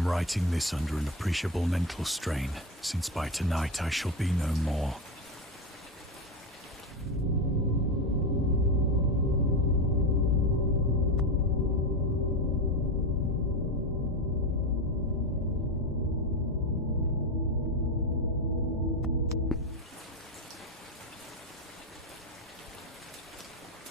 am writing this under an appreciable mental strain, since by tonight I shall be no more.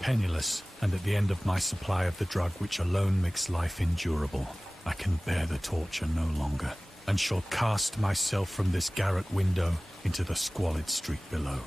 Penniless, and at the end of my supply of the drug which alone makes life endurable, I can bear the torture no longer, and shall cast myself from this garret window into the squalid street below.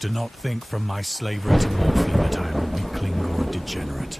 Do not think from my slavery to morphine that I am a weakling or a degenerate.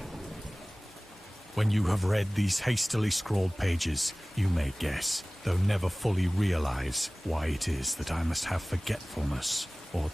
When you have read these hastily scrawled pages, you may guess, though never fully realize, why it is that I must have forgetfulness, or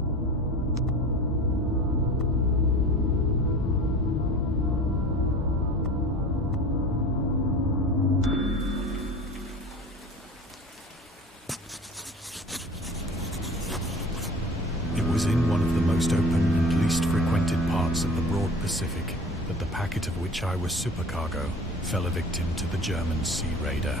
Pacific that the packet of which I was supercargo fell a victim to the German sea raider.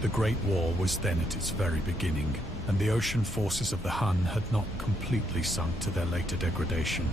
The Great War was then at its very beginning, and the ocean forces of the Hun had not completely sunk to their later degradation.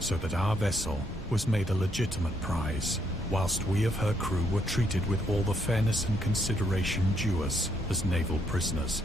So that our vessel was made a legitimate prize, whilst we of her crew were treated with all the fairness and consideration due us as naval prisoners.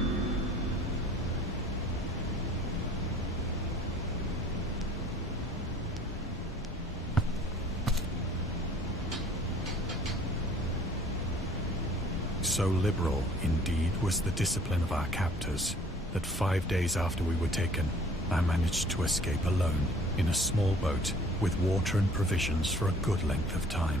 So liberal, indeed, was the discipline of our captors, that 5 days after we were taken, I managed to escape alone, in a small boat, with water and provisions for a good length of time.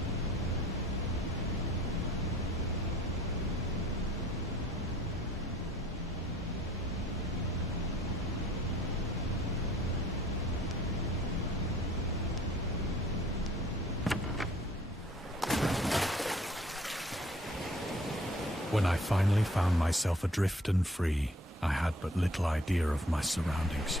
When I finally found myself adrift and free, I had but little idea of my surroundings.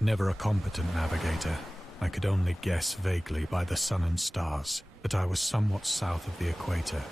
Never a competent navigator, I could only guess vaguely by the sun and stars that I was somewhat south of the equator.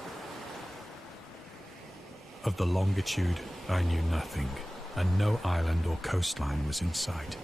Of the longitude, I knew nothing, and no island or coastline was in sight.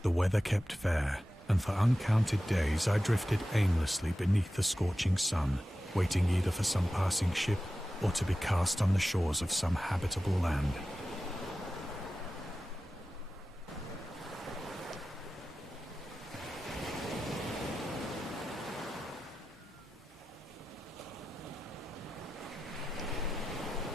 The weather kept fair, and for uncounted days I drifted aimlessly beneath the scorching sun, waiting either for some passing ship or to be cast on the shores of some habitable land.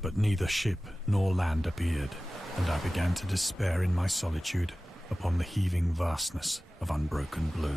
But neither ship nor land appeared, and I began to despair in my solitude upon the heaving vastness of unbroken blue.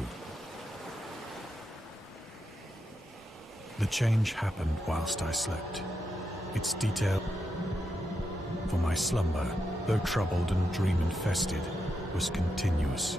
The change happened whilst I slept. Its detail, for my slumber, though troubled and dream-infested, was continuous.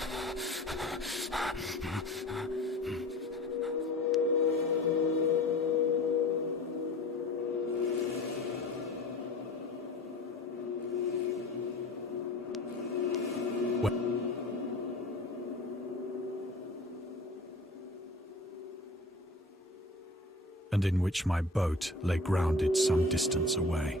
And in which my boat lay grounded some distance away.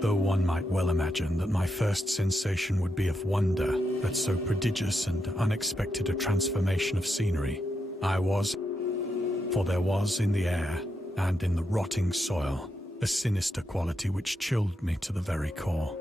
Though one might well imagine that my first sensation would be of wonder at so prodigious and unexpected a transformation of scenery, for there was in the air and in the rotting soil a sinister quality which chilled me to the very core.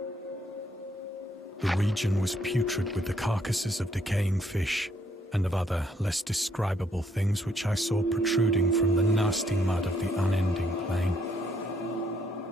The region was putrid with the carcasses of decaying fish, and of other, less describable things which I saw protruding from the nasty mud of the unending plain.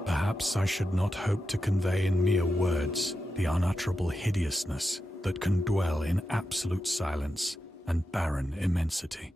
Perhaps I should not hope to convey in mere words the unutterable hideousness that can dwell in absolute silence and barren immensity.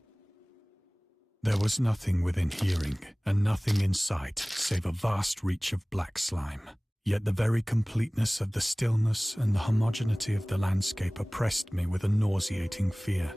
There was nothing within hearing, and nothing in sight, save a vast reach of black slime. Yet the very completeness of the stillness and the homogeneity of the landscape oppressed me with a nauseating fear.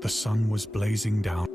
The sun was blazing down.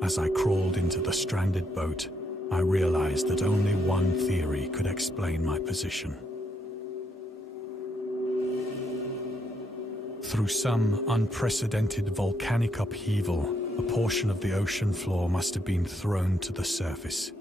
As I crawled into the stranded boat, I realized that only one theory could explain my position. Through some unprecedented volcanic upheaval, a portion of the ocean floor must have been thrown to the surface.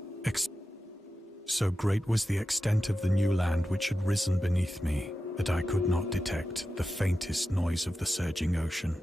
So great was the extent of the new land which had risen beneath me that I could not detect the faintest noise of the surging ocean.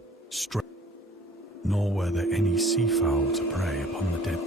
Nor were there any seafowl to prey upon the dead.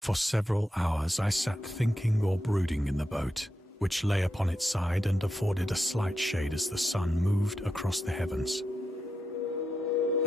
For several hours I sat thinking or brooding in the boat, which lay upon its side and afforded a slight shade as the sun moved across the heavens.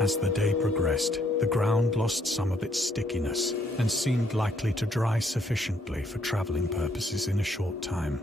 As the day progressed, the ground lost some of its stickiness and seemed likely to dry sufficiently for traveling purposes in a short time.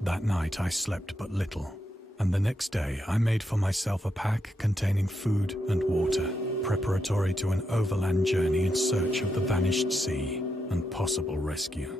That night I slept but little, and the next day I made for myself a pack containing food and water, preparatory to an overland journey in search of the vanished sea and possible rescue.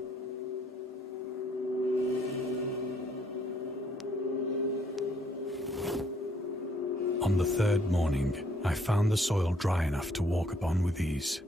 On the third morning, I found the soil dry enough to walk upon with ease.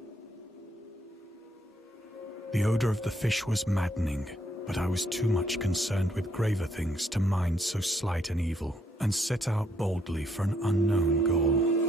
The odor of the fish was maddening, but I was too much concerned with graver things to mind so slight an evil, and set out boldly for an unknown goal.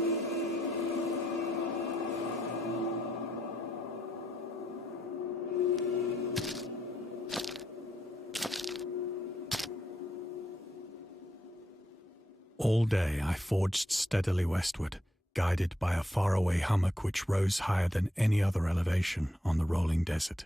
All day I forged steadily westward, guided by a faraway hummock which rose higher than any other elevation on the rolling desert.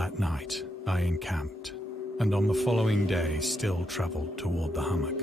That night, I encamped, and on the following day still travelled toward the hummock,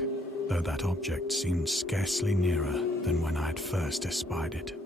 though that object seemed scarcely nearer than when I had first espied it.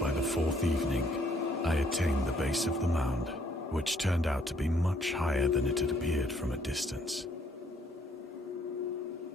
By the fourth evening, I attained the base of the mound, which turned out to be much higher than it had appeared from a distance.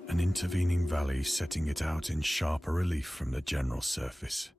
An intervening valley setting it out in sharper relief from the general surface.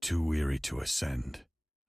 Too weary to ascend,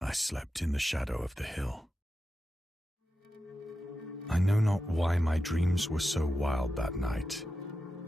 I slept in the shadow of the hill. I know not why my dreams were so wild that night,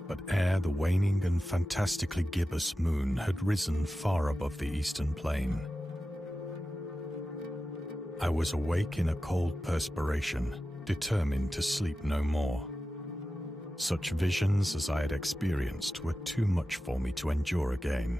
but ere the waning and fantastically gibbous moon had risen far above the eastern plain, I was awake in a cold perspiration, determined to sleep no more. Such visions as I had experienced were too much for me to endure again,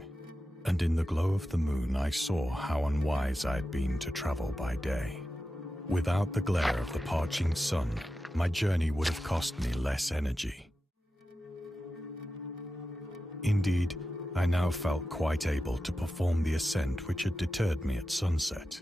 and in the glow of the moon I saw how unwise I had been to travel by day. Without the glare of the parching sun, my journey would have cost me less energy. Indeed, I now felt quite able to perform the ascent which had deterred me at sunset.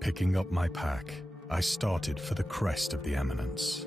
Picking up my pack, I started for the crest of the eminence.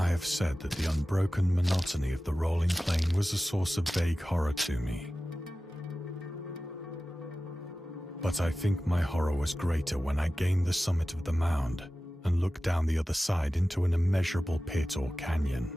I have said that the unbroken monotony of the rolling plain was a source of vague horror to me. But I think my horror was greater when I gained the summit of the mound and looked down the other side into an immeasurable pit or canyon,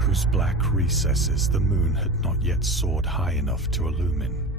whose black recesses the moon had not yet soared high enough to illumine.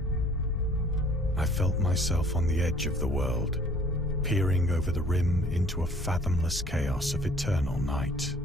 I felt myself on the edge of the world, peering over the rim into a fathomless chaos of eternal night.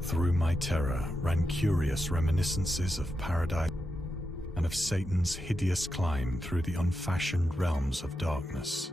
Through my terror ran curious reminiscences of paradise and of Satan's hideous climb through the unfashioned realms of darkness.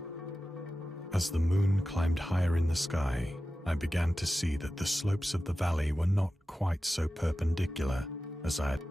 As the moon climbed higher in the sky, I began to see that the slopes of the valley were not quite so perpendicular as I had.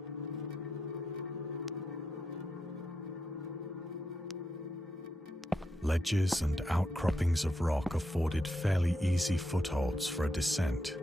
Ledges and outcroppings of rock afforded fairly easy footholds for a descent,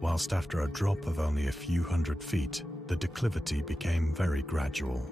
whilst after a drop of only a few hundred feet, the declivity became very gradual.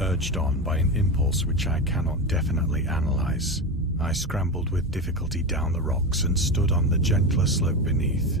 Urged on by an impulse which I cannot definitely analyze, I scrambled with difficulty down the rocks and stood on the gentler slope beneath,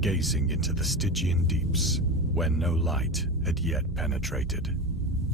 gazing into the Stygian deeps, where no light had yet penetrated.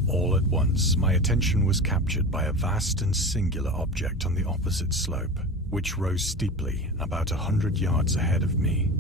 All at once, my attention was captured by a vast and singular object on the opposite slope, which rose steeply about 100 yards ahead of me.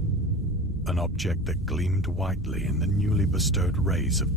An object that gleamed whitely in the newly bestowed rays of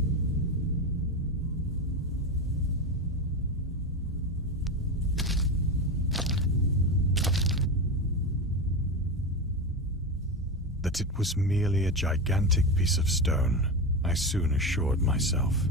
that it was merely a gigantic piece of stone, I soon assured myself.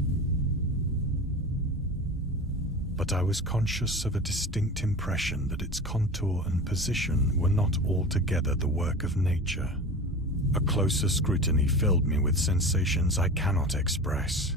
But I was conscious of a distinct impression that its contour and position were not altogether the work of nature. A closer scrutiny filled me with sensations I cannot express.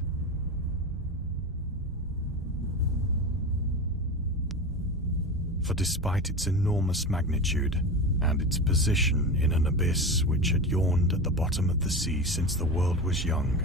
For despite its enormous magnitude, and its position in an abyss which had yawned at the bottom of the sea since the world was young,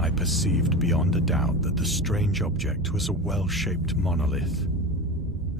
I perceived beyond a doubt that the strange object was a well-shaped monolith,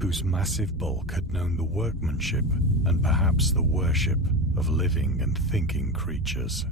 whose massive bulk had known the workmanship and perhaps the worship of living and thinking creatures.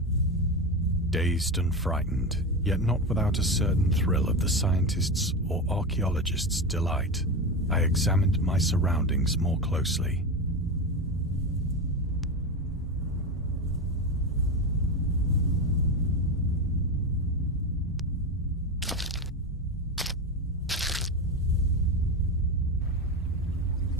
Dazed and frightened, yet not without a certain thrill of the scientist's or archaeologist's delight, I examined my surroundings more closely.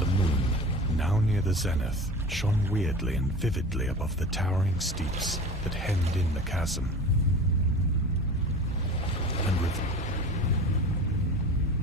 The moon, now near the zenith, shone weirdly and vividly above the towering steeps that hemmed in the chasm. And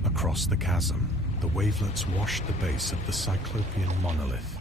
across the chasm, the wavelets washed the base of the Cyclopean monolith,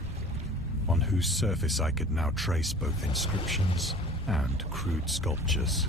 on whose surface I could now trace both inscriptions and crude sculptures.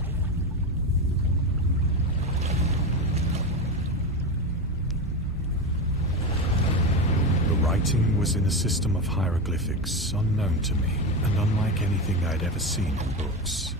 The writing was in a system of hieroglyphics unknown to me and unlike anything I'd ever seen in books,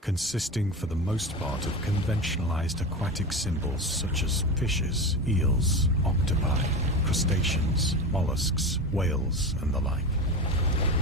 consisting for the most part of conventionalized aquatic symbols such as fishes, eels, octopi, crustaceans, mollusks, whales, and the like.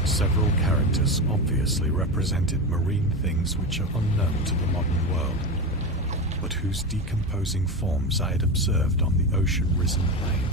Several characters obviously represented marine things which are unknown to the modern world, but whose decomposing forms I had observed on the ocean-risen plain.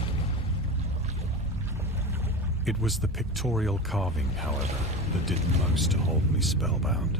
It was the pictorial carving, however, that did most to hold me spellbound.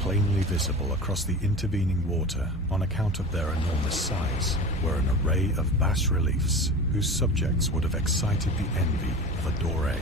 Plainly visible across the intervening water on account of their enormous size were an array of bas-reliefs whose subjects would have excited the envy of a Doré.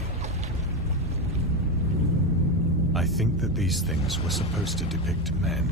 I think that these things were supposed to depict men,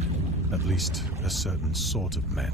at least a certain sort of men.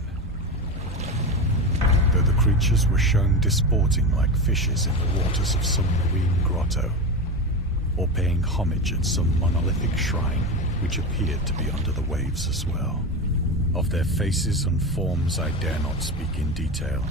Though the creatures were shown disporting like fishes in the waters of some marine grotto, or paying homage at some monolithic shrine which appeared to be under the waves as well. Of their faces and forms I dare not speak in detail,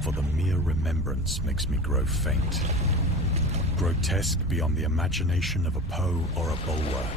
for the mere remembrance makes me grow faint. Grotesque beyond the imagination of a Poe or a Bulwer.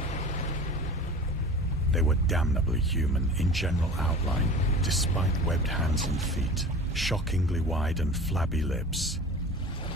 They were damnably human in general outline, despite webbed hands and feet, shockingly wide and flabby lips,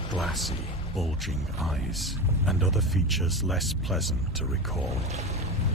glassy, bulging eyes, and other features less pleasant to recall.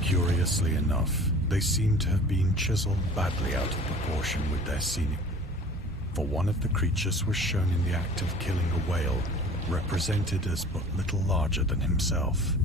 Curiously enough, they seemed to have been chiseled badly out of proportion with their scenic. For one of the creatures was shown in the act of killing a whale, represented as but little larger than himself.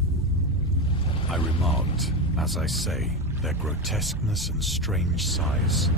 I remarked, as I say, their grotesqueness and strange size,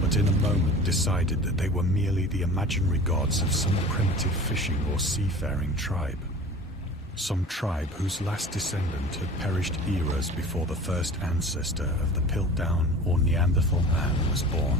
but in a moment decided that they were merely the imaginary gods of some primitive fishing or seafaring tribe. Some tribe whose last descendant had perished eras before the first ancestor of the Piltdown or Neanderthal man was born.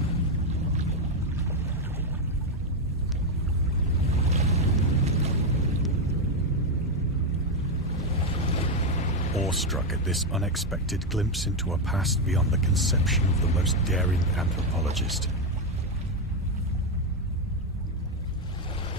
Awestruck at this unexpected glimpse into a past beyond the conception of the most daring anthropologist,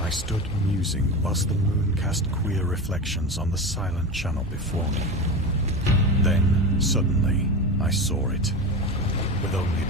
I stood musing whilst the moon cast queer reflections on the silent channel before me. Then, suddenly, I saw it, with only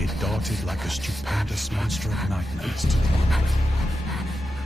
it darted like a stupendous monster of nightmares to the monolith,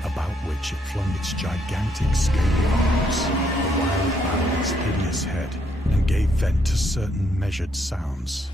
about which it flung its gigantic scaly arms, the wild bow of its hideous head, and gave vent to certain measured sounds.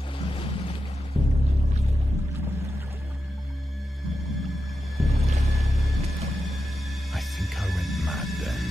I think I went mad then.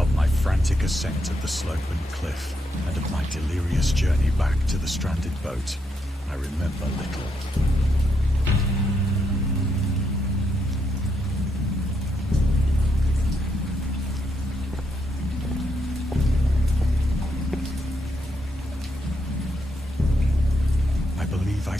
Of my frantic ascent of the sloping cliff, and of my delirious journey back to the stranded boat, I remember little.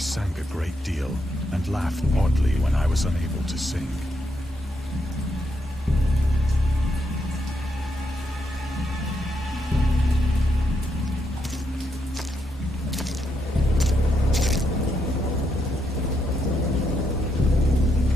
sang a great deal and laughed oddly when I was unable to sing.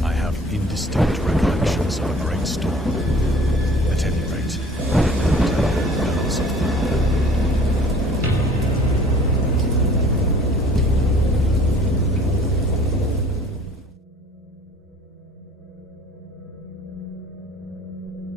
I have indistinct recollections of a great storm. At any rate, bells of thunder.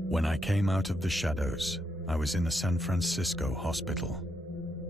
When I came out of the shadows, I was in a San Francisco hospital,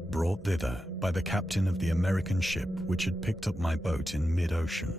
brought thither by the captain of the American ship which had picked up my boat in mid-ocean.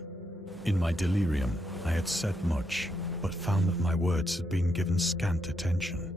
In my delirium, I had said much, but found that my words had been given scant attention.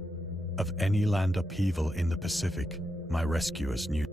Of any land upheaval in the Pacific, my rescuers knew,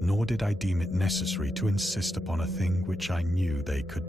nor did I deem it necessary to insist upon a thing which I knew they could.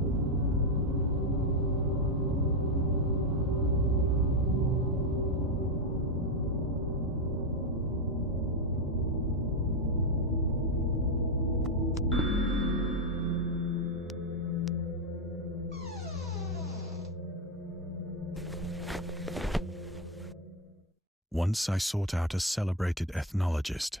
Once I sought out a celebrated ethnologist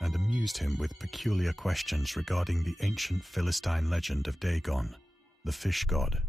and amused him with peculiar questions regarding the ancient Philistine legend of Dagon, the fish god.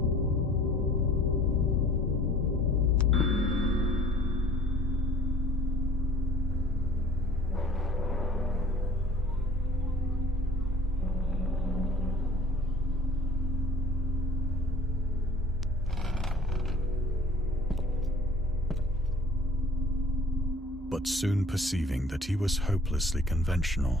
But soon perceiving that he was hopelessly conventional,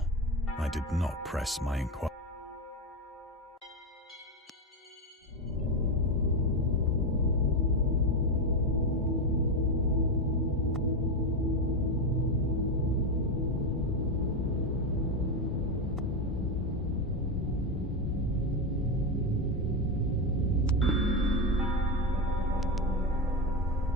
I did not press my inquiry.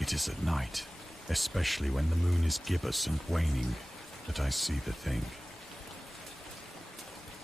It is at night, especially when the moon is gibbous and waning, that I see the thing.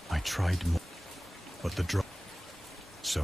I tried more, but the drop so.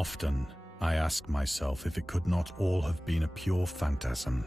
Often, I ask myself if it could not all have been a pure phantasm.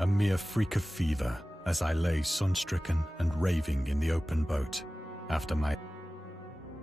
A mere freak of fever as I lay sun-stricken and raving in the open boat after my...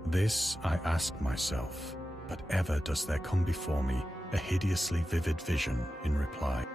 This I ask myself, but ever does there come before me a hideously vivid vision in reply.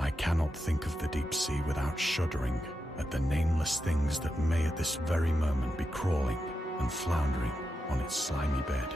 I cannot think of the deep sea without shuddering at the nameless things that may at this very moment be crawling and floundering on its slimy bed,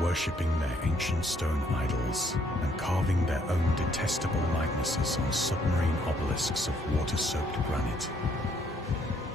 worshipping their ancient stone idols and carving their own detestable likenesses on submarine obelisks of water-soaked granite.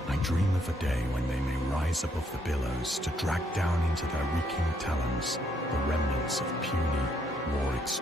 I dream of a day when they may rise above the billows to drag down into their reeking talons the remnants of puny Warwick's,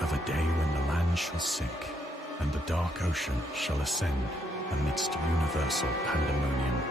of a day when the land shall sink and the dark ocean shall ascend amidst universal pandemonium.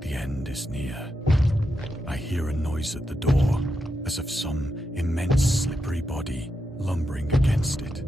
The end is near. I hear a noise at the door, as of some immense slippery body lumbering against it.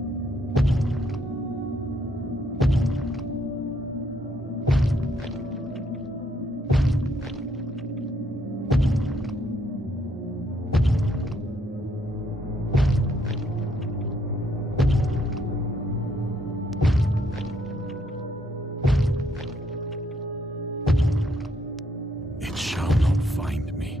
Find me.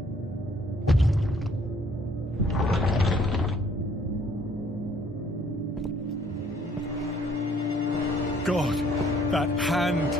God, that hand!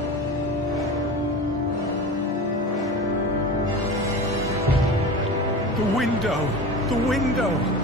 The window! The window!